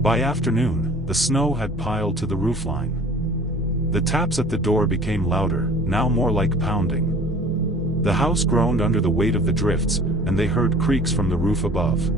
By afternoon, the snow had piled to the roofline. The taps at the door became louder, now more like pounding. The house groaned under the weight of the drifts, and they heard creaks from the roof above.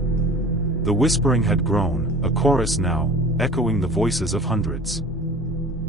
The whispering had grown, a chorus now, echoing the voices of hundreds.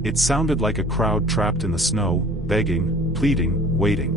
It sounded like a crowd trapped in the snow, begging, pleading, waiting.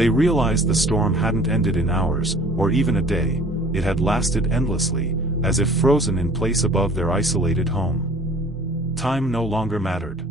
They realized the storm hadn't ended in hours, or even a day. It had lasted endlessly, as if frozen in place above their isolated home. Time no longer mattered.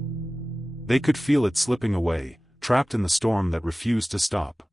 They could feel it slipping away, trapped in the storm that refused to stop.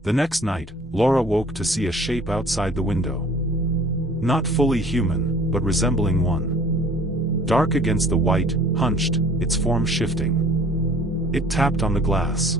The next night, Laura woke to see a shape outside the window. Not fully human, but resembling one. Dark against the white, hunched, its form shifting. It tapped on the glass.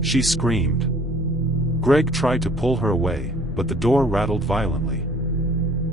She screamed. Greg tried to pull her away, but the door rattled violently.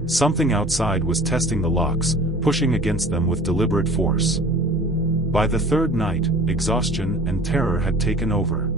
Something outside was testing the locks, pushing against them with deliberate force. By the third night, exhaustion and terror had taken over.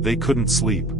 They couldn't sleep.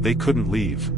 They couldn't leave.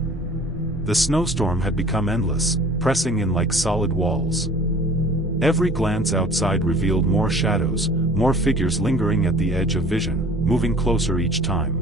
The snowstorm had become endless, pressing in like solid walls. Every glance outside revealed more shadows, more figures lingering at the edge of vision, moving closer each time.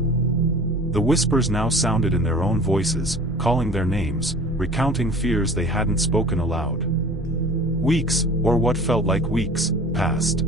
The whispers now sounded in their own voices, calling their names, recounting fears they hadn't spoken aloud. Weeks, or what felt like weeks, passed.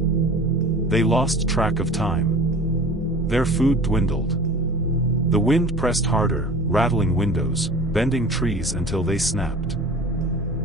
They lost track of time. Their food dwindled. The wind pressed harder, rattling windows, bending trees until they snapped.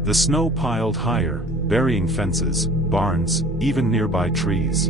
The snow piled higher, burying fences, barns, even nearby trees.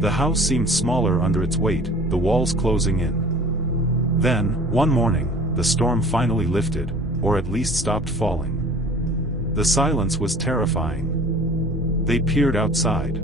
The house seemed smaller under its weight, the walls closing in. Then, one morning, the storm finally lifted, or at least stopped falling. The silence was terrifying. They peered outside.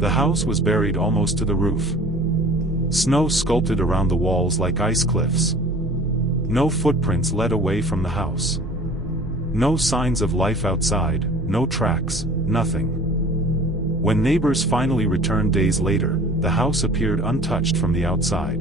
The house was buried almost to the roof. Snow sculpted around the walls like ice cliffs. No footprints led away from the house. No signs of life outside, no tracks, nothing. When neighbors finally returned days later, the house appeared untouched from the outside.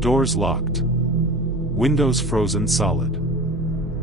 Doors locked. Windows frozen solid.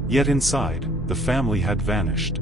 Yet inside, the family had vanished.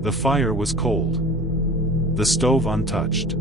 The fire was cold. The stove untouched.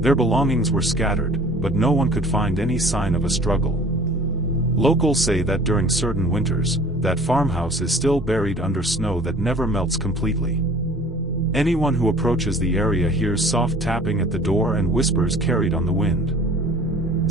Their belongings were scattered, but no one could find any sign of a struggle. Locals say that during certain winters, that farmhouse is still buried under snow that never melts completely. Anyone who approaches the area hears soft tapping at the door and whispers carried on the wind.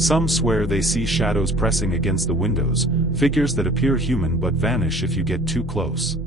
Some swear they see shadows pressing against the windows, figures that appear human but vanish if you get too close.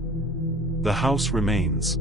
The house remains.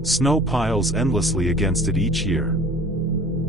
Snow piles endlessly against it each year.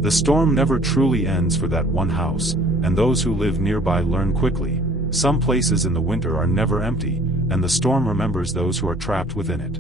The storm never truly ends for that one house, and those who live nearby learn quickly. Some places in the winter are never empty, and the storm remembers those who are trapped within it.